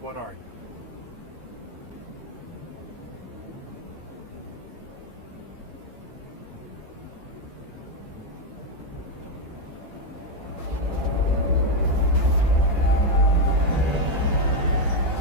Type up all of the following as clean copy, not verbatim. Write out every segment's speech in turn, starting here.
What are you?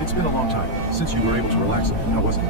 It's been a long time since you were able to relax. How was it?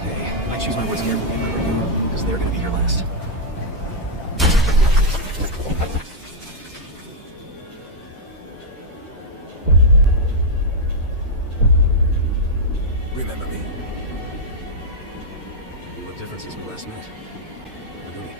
Hey, I choose my words carefully, remember you, because they're gonna be here last. Remember me. You look different since we last met. Remember me.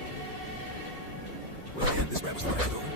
Well, yeah, this rap was left over.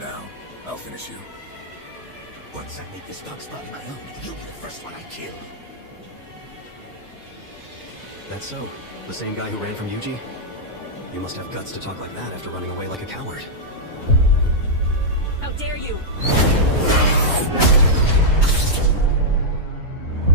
Now, I'll finish you. Once I make this dog spot my own, you'll be the first one I kill. That's so. The same guy who ran from Yuji? You must have guts to talk like that after running away like a coward. How dare you!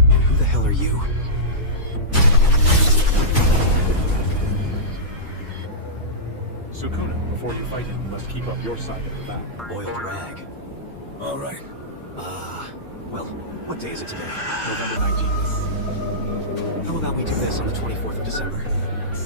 And who the hell are you? Sukuna, before you fight him, you must keep up your side of the battle. Boiled rag. All right. Well, what day is it today? November 19th. How about we do this on the 24th of December?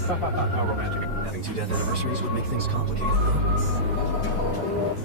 How romantic. Having 2 death anniversaries would make things complicated, though.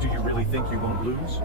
Do you really think you won't lose?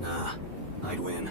Nah, I'd win.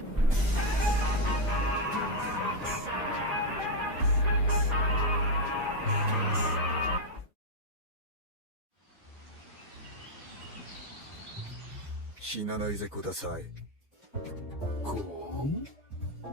こ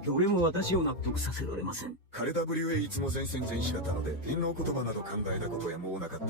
うどれも私を納得させられません。彼 WA いつも前線前史だったので返納言葉など考えたことやもうなかった。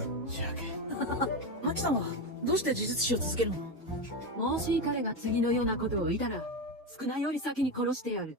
マキさんはどうして呪術師を続けるの？もし彼が次のようなことを言ったら少ないより先に殺してやる。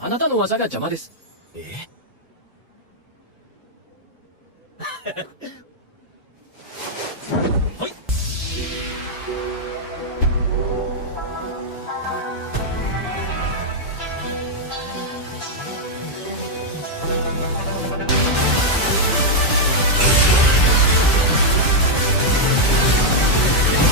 あなたの技が邪魔です。はい。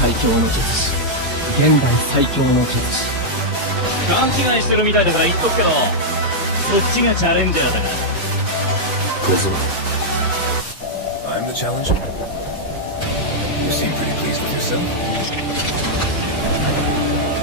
最強の術師、現代最強の術師。勘違いしてるみたいだから言っとくけど、そっちがチャレンジャーだから。小妻。I'm the challenger. You seem pretty pleased with yourself.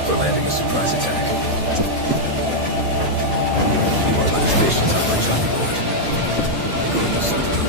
For landing a surprise attack. You are like stations on my chopping board. Going to something.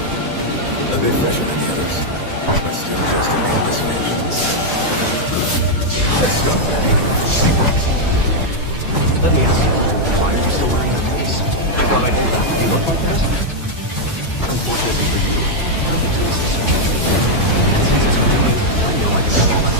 A bit fresher than the others, but still just a nameless fish. Let's start that meeting. Let me ask you, why are you still wearing that face? I thought I knew that. You look like that? Unfortunately for you, nothing to this is such a thing. I know I can stop out.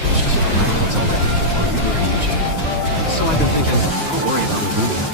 It's just a matter of all that while you were in Egypt. So I've been thinking, don't worry about removing that.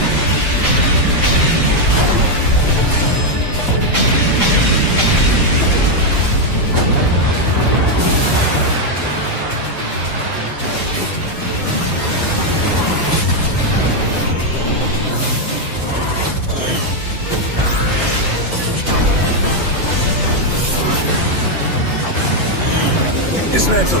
Dismantle!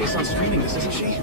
based on streaming this, isn't she?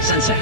Sensei.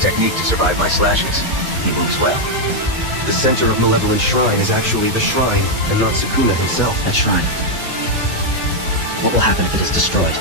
Technique to survive my slashes. He moves well. The center of Malevolent Shrine is actually the shrine, and not Sukuna himself. That shrine. What will happen if it is destroyed?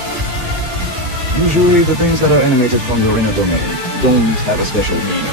Usually, the things that are animated from your inner domain don't have a special meaning.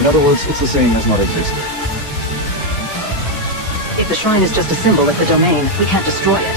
In other words, it's the same as not existing. If the shrine is just a symbol of the domain, we can't destroy it.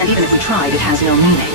And even if we tried, it has no meaning.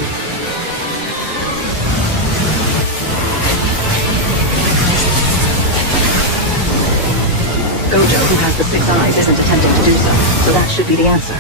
Gojo, who has the 6 eyes, isn't attempting to do so that should be the answer.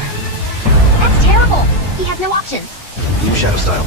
That's terrible! He has no options. New shadow style.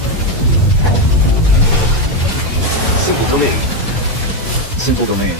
Simple domain. Simple domain.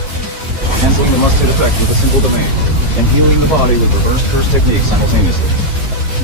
Canceling the must-hit effect with a simple domain, and healing the body with reverse curse technique simultaneously.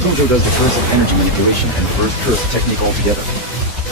Gojo does the curse of energy manipulation and reverse curse technique altogether.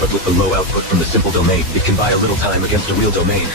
But with the low output from the simple domain, it can buy a little time against a real domain.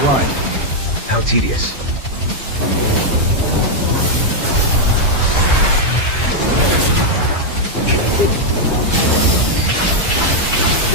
Why? How tedious.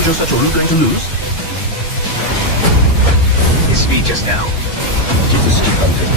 Just that you're going to lose? His speed just now. Jujutsu Kaisen.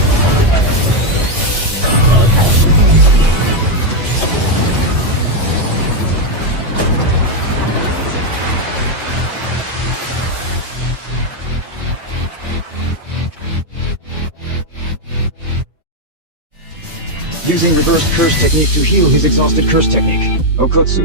Using reverse curse technique to heal his exhausted curse technique. Okotsu.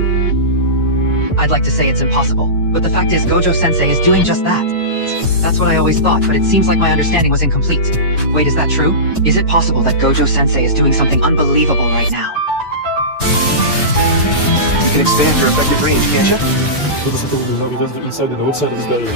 I'd like to say it's impossible, but the fact is Gojo-sensei is doing just that. That's what I always thought, but it seems like my understanding was incomplete. Wait, is that true? Is it possible that Gojo-sensei is doing something unbelievable right now? You can expand your effective range, can't you? Inside and outside of this barrier.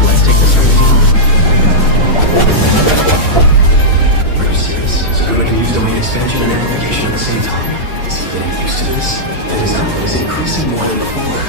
Let's take this one. Are you serious? Sukuna can use domain expansion and amplification at the same time. Is he getting used to this? And his output is increasing more than before.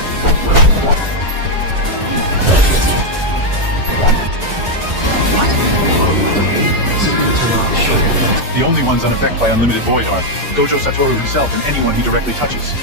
The only ones unaffected by Unlimited Void are Gojo Satoru himself and anyone he directly touches.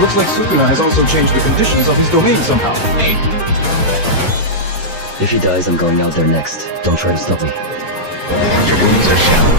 Looks like Sukuna has also changed the conditions of his domain somehow. If he dies, I'm going out there next. Don't try to stop me. Your wounds are shallow.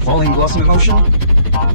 Falling Blossom Emotion?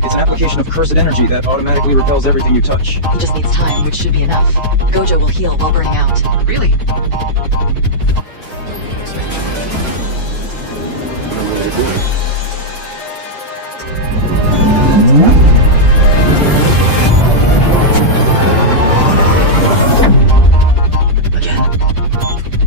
It's an application of cursed energy that automatically repels everything you touch. He just needs time, which should be enough. Gojo will heal while burning out. Really?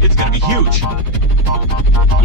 It's gonna be huge!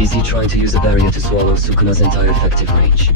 Is he trying to use a barrier to swallow Sukuna's entire effective range?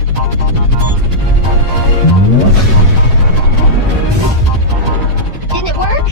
Didn't it work?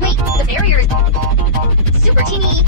Wait, the barrier is super teeny.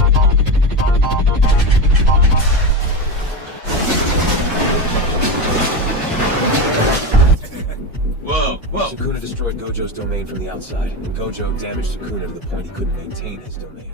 Whoa, whoa! Sukuna destroyed Gojo's domain from the outside, and Gojo damaged Sukuna to the point he couldn't maintain his domain.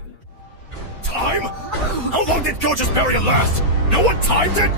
Time? How long did Gojo's barrier last? No one timed it?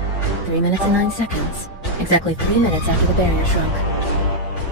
3 minutes and 9 seconds. Exactly 3 minutes after the barrier shrunk.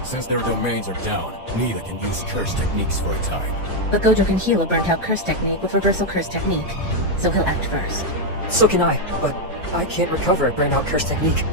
Since their domains are down, neither can use curse techniques for a time. But Gojo can heal a burnt-out curse technique with reversal curse technique, so he'll act first. So can I, but I can't recover a burnt-out curse technique.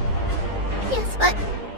Yes, but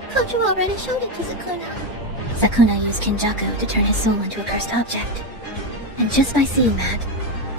Gojo already showed it to Sukuna. Sukuna used Kinjaku to turn his soul into a cursed object. And just by seeing that,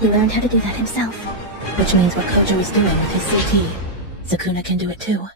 he learned how to do that himself. Which means what Gojo is doing with his CT, Sukuna can do it too.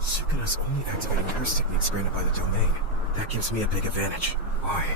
Sukuna's only activating curse techniques granted by the domain. That gives me a big advantage. Why?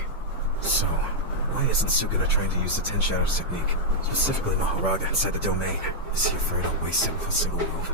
So, why isn't Sukuna trying to use the 10 Shadows technique? Specifically Mahoraga inside the domain. Is he afraid I'll waste him with a single move?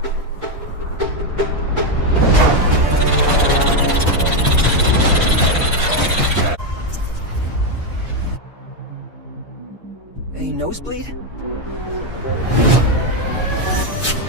A nosebleed?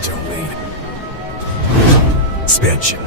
Domain. Expansion.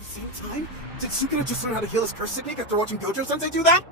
Same time? Did Sukuna just learn how to heal his curse technique after watching Gojo-sensei do that?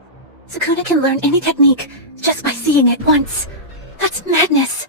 Sukuna can learn any technique just by seeing it once. That's madness.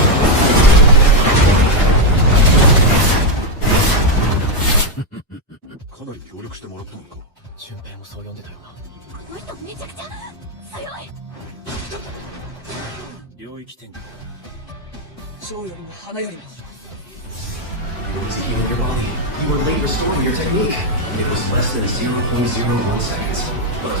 To heal your body, you were late restoring your technique. It was less than 0.01 seconds. But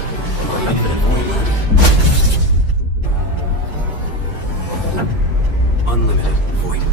unlimited void.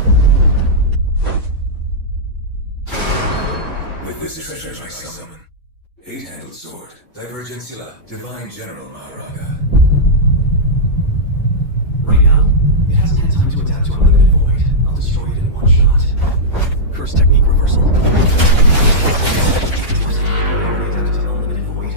With this treasure I summon 8-handled sword, Divergent Sila, Divine General Mahoraga. Right now, it hasn't had time to adapt to unlimited void. I'll destroy it in one shot. Curse technique reversal. Adapted to unlimited void.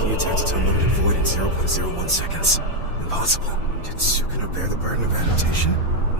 He attacked to unlimited void in 0.01 seconds. Impossible. Did Sukuna bear the burden of adaptation?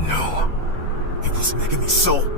No. It was Megami's soul.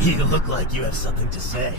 You look like you have something to say.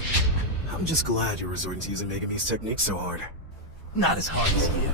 I'm just glad you're resorting to using Megami's technique so hard. Not as hard as you.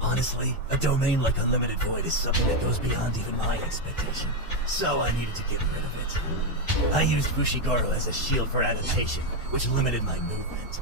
Honestly, a domain like Unlimited Void is something that goes beyond even my expectation. So I needed to get rid of it. I used Fushiguro as a shield for adaptation, which limited my movement.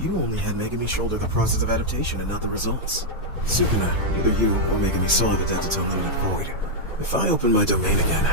You only had Megami shoulder the process of adaptation and not the results. Sukuna, either you or Megami Soul have adapted to Unlimited Void. If I open my domain again,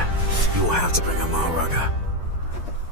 you will have to bring up Mahoraga.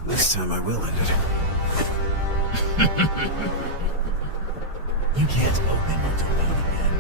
This time I will end it. You can't open your domain again.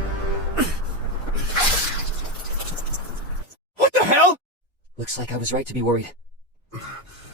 What the hell? Looks like I was right to be worried.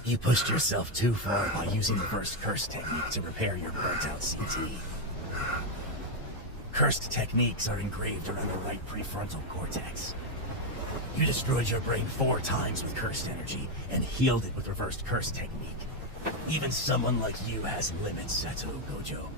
You pushed yourself too far by using reverse curse technique to repair your burnt-out CT. Cursed techniques are engraved around the right prefrontal cortex. You destroyed your brain 4 times with cursed energy and healed it with reversed curse technique. Even someone like you has limits, Satoru Gojo.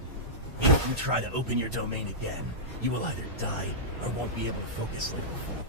If you try to open your domain again, you will either die or won't be able to focus like before.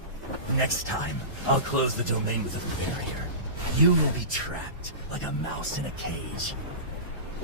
Next time, I'll close the domain with a barrier. You will be trapped like a mouse in a cage.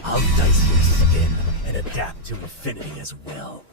I'll dice your skin and adapt to infinity as well.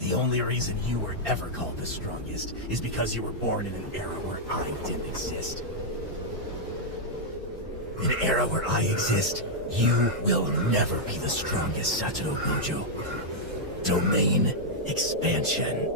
The only reason you were ever called the strongest is because you were born in an era where I didn't exist. An era where I exist, you will never be the strongest, Satoru Gojo. Domain expansion.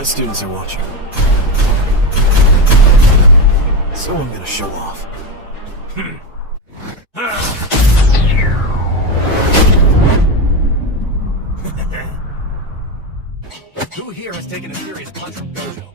My students are watching. So I'm gonna show off. Who here has taken a serious punch from Gojo?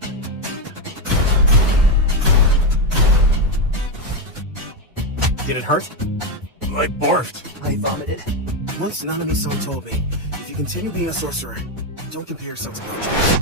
Did it hurt? I barfed. I vomited. Once Nanami-san told me, if you continue being a sorcerer, don't compare yourself to Gojo.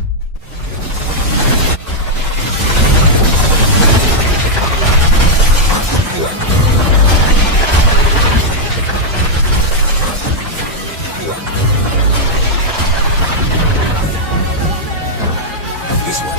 This one.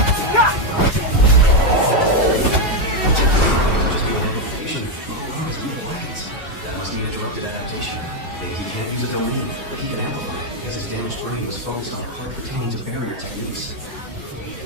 That must be a interrupted adaptation. Maybe he can't use a domain, but he can amplify it because his damaged brain was focused on a part pertaining to barrier techniques.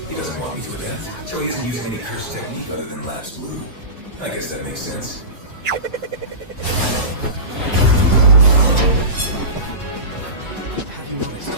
He doesn't want me to adapt, so he isn't using any curse technique other than Last Blue. I guess that makes sense. Have you noticed?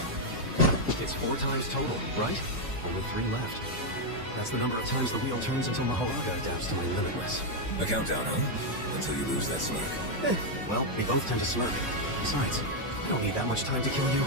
It's 4 times total, right? Only 3 left. That's the number of times the wheel turns until Mahoraga adapts to my limitless. A countdown, huh? Until you lose that smirk. Well, we both tend to smirk. Besides, I don't need that much time to kill you.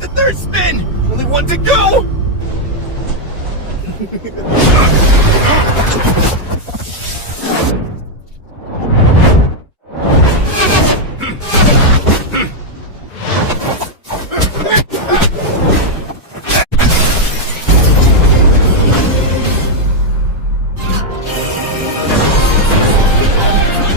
The third spin! Only one to go!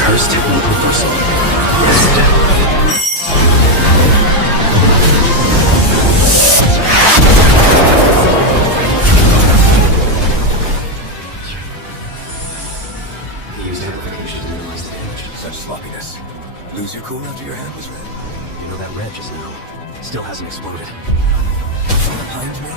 Curse technique reversal. He used amplification to minimize the damage. Such sloppiness. Lose your cool after your hand was red. You know that red just now still hasn't exploded. Behind me?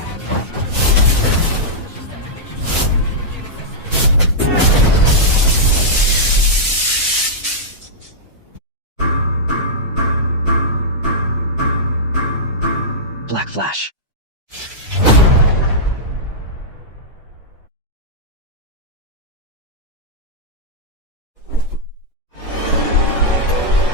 Black Flash.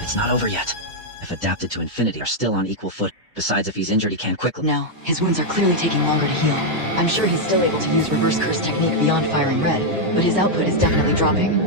It's not over yet. If adapted to Infinity, are still on equal foot. Besides, if he's injured, he can quickly. No, his wounds are clearly taking longer to heal. I'm sure he's still able to use reverse curse technique beyond firing red, but his output is definitely dropping.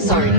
Sorry.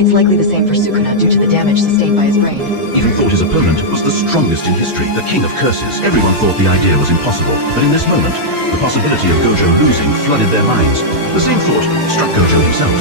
It's likely the same for Sukuna due to the damage sustained by his brain. Even thought his opponent was the strongest in history, the king of curses. Everyone thought the idea was impossible, but in this moment, the possibility of Gojo losing flooded their minds. The same thought struck Gojo himself.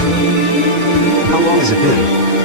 How long has it been?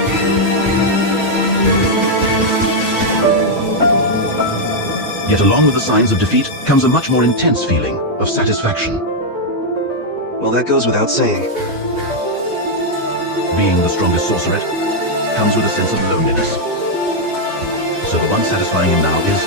Yet along with the signs of defeat comes a much more intense feeling of satisfaction. Well, that goes without saying. Being the strongest sorceress comes with a sense of loneliness. So the one satisfying him now is...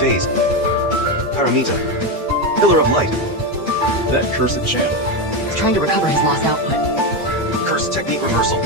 Phase. Paramita. Pillar of Light. That cursed champ. He's trying to recover his lost output. Curse technique reversal.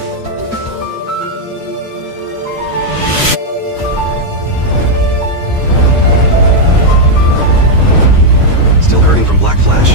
Still hurting from Black Flash.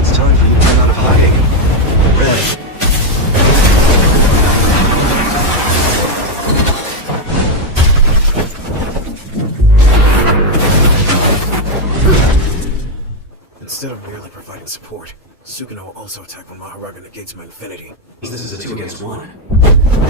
It's time for you to run out of hiding. Red. Instead of merely providing support, Sukuna will also attack when Mahoraga negates my Infinity. This is a 2 against 1.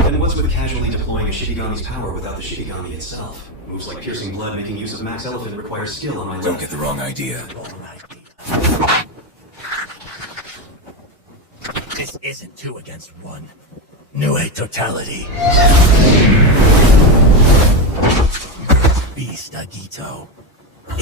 Then what's with casually deploying a Shikigami's power without the Shikigami itself? Moves like piercing blood making use of Max Elephant requires skill on my Don't get the wrong idea. This isn't 2 against 1. New Age totality.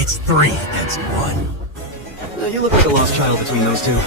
It's 3 against 1. You look like a lost child between those two. It's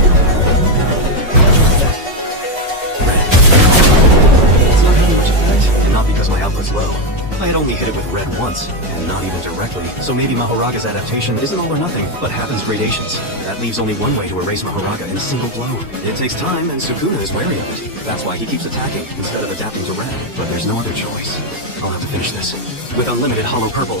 not having much effect, and not because my output's low. I had only hit it with red once, and not even directly, so maybe Mahoraga's adaptation isn't all or nothing, but happens gradations. That leaves only one way to erase Mahoraga in a single blow. It takes time, and Sukuna is wary of it. That's why he keeps attacking, instead of adapting to red. But there's no other choice. I'll have to finish this, with unlimited hollow purple.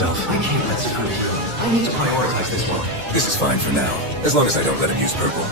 I can't let Sukuna go. I need to prioritize this one. This is fine for now, as long as I don't let him use purple.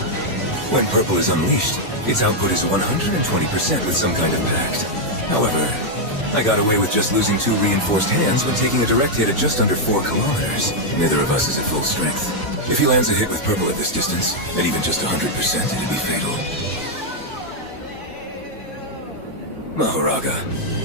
When purple is unleashed, its output is 120% with some kind of pact. However, I got away with just losing 2 reinforced hands when taking a direct hit at just under 4 kilometers. Neither of us is at full strength. If he lands a hit with purple at this distance, at even just 100%, it'd be fatal. Mahoraga,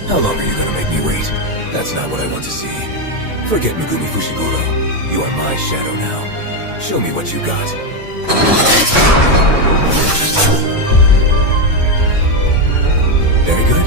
how long are you gonna make me wait? That's not what I want to see. Forget Megumi Fushiguro. You are my shadow now. Show me what you got. Very good.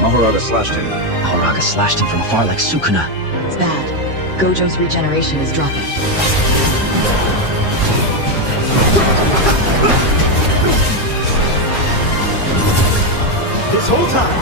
Mahoraga slashed him. Mahoraga slashed him from afar like Sukuna. It's bad. Gojo's regeneration is dropping. This whole time,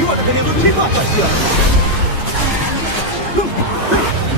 you haven't been able to keep up like this.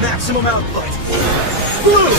Maximum output. Blue!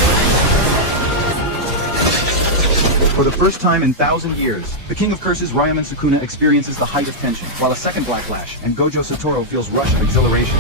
For the first time in 1,000 years, the King of Curses Ryaman Sukuna experiences the height of tension, while a second Black Lash, and Gojo Satoru feels rush of exhilaration.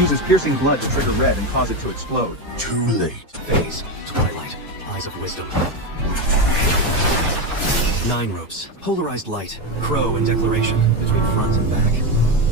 Uses piercing blood to trigger red and cause it to explode. Too late. Phase, twilight, eyes of wisdom. 9 ropes, polarized light, crow and declaration, between front and back.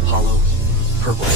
Hollow, purple.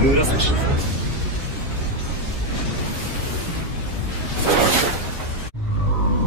Murasaki.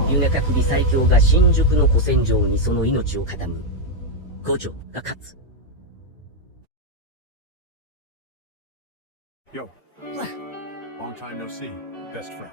ユネカ首最強が新宿の古戦場にその命を傾む。五条が勝つ。Yo. Long time no see, best friend.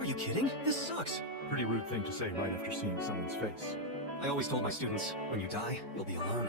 Are you kidding? This sucks. Pretty rude thing to say right after seeing someone's face. I always told my students, when you die, you'll be alone.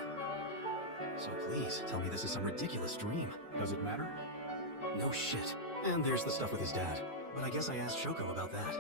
So please, tell me this is some ridiculous dream. Does it matter? No shit. And there's the stuff with his dad. But I guess I asked Shoko about that.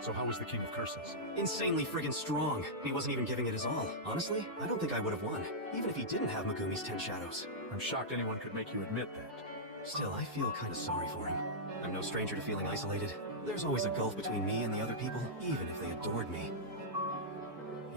So how was the King of Curses? Insanely friggin' strong. He wasn't even giving it his all. Honestly, I don't think I would have won, even if he didn't have Megumi's 10 shadows. I'm shocked anyone could make you admit that. Still, I feel kinda sorry for him. I'm no stranger to feeling isolated. There's always a gulf between me and the other people, even if they adored me.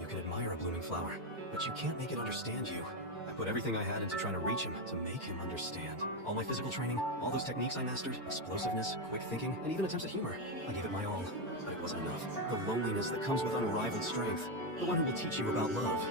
You can admire a blooming flower, but you can't make it understand you. I put everything I had into trying to reach him, to make him understand. All my physical training, all those techniques I mastered, explosiveness, quick thinking, and even attempts at humor. I gave it my all, but it wasn't enough. The loneliness that comes with unrivaled strength. The one who will teach you about love.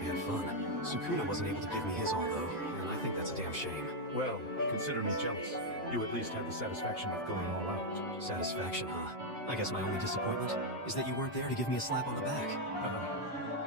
We had fun. Sukuna wasn't able to give me his all, though, and I think that's a damn shame. Well, consider me jealous. You at least had the satisfaction of going all out. Satisfaction, huh? I guess my only disappointment is that you weren't there to give me a slap on the back.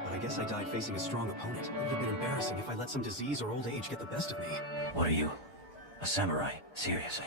But I guess I died facing a strong opponent. It would have been embarrassing if I let some disease or old age get the best of me. What are you? A samurai? Seriously?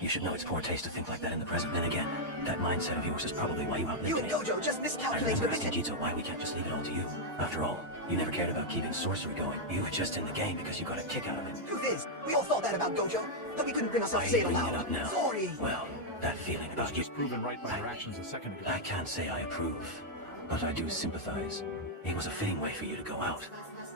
You should know it's poor taste to think like that in the present. Then again, that mindset of yours is probably why you outlived me. You and Gojo just miscalculated I asking Gito why we can't just leave it all to you. After all, you never cared about keeping sorcery going. You were just in the game because you got a kick out of it. Truth is, we all thought that about Gojo, but we couldn't bring ourselves to say it aloud. It up now? Sorry. Well, that feeling about you... just proven right by your actions a second ago. I can't say I approve, but I do sympathize. It was a fitting way for you to go out.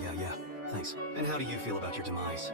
Yeah, thanks. And how do you feel about your demise?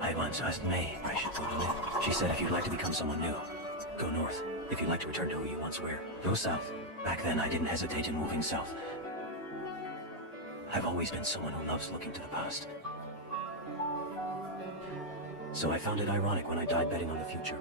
I once asked May where I should go to live. She said if you'd like to become someone new, go north. If you'd like to return to who you once were, go south. Back then I didn't hesitate in moving south. I've always been someone who loves looking to the past. So I found it ironic when I died betting on the future.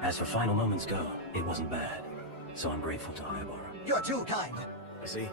As for final moments go, it wasn't bad. So I'm grateful to Ayabara. You're too kind. I see.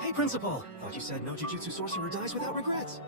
Hey, Principal! Thought you said no Jujutsu sorcerer dies without regrets.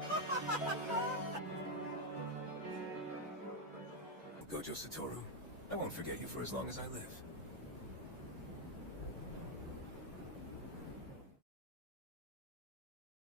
Gojo Satoru, I won't forget you for as long as I live.